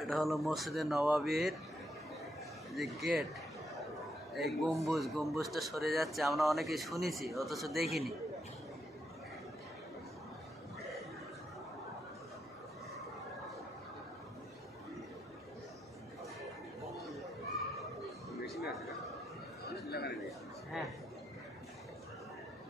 এটা হলো মসজিদে নবাবীর যে গেট, এই গম্বুজটা সরে যাচ্ছে। আমরা অনেকেই শুনেছি অথচ দেখিনি। হ্যাঁ,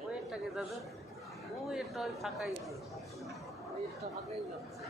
ওইটাকে দাদা, ওইটা ওই ফাঁকাই, ওইটা ফাঁকাই যাচ্ছে।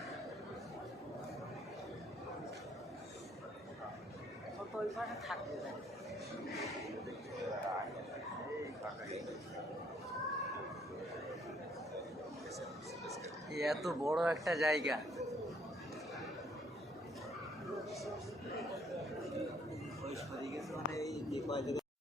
কত ওই পাশে থাকবে না। এত বড় একটা জায়গা,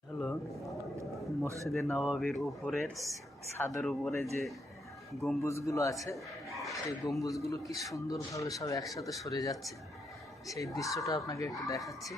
হলো মসজিদে নবাবীর উপরের ছাদের উপরে যে গম্বুজগুলো আছে, সেই গম্বুজগুলো কি সুন্দরভাবে সব একসাথে সরে যাচ্ছে। সেই দৃশ্যটা আপনাকে একটু দেখাচ্ছি।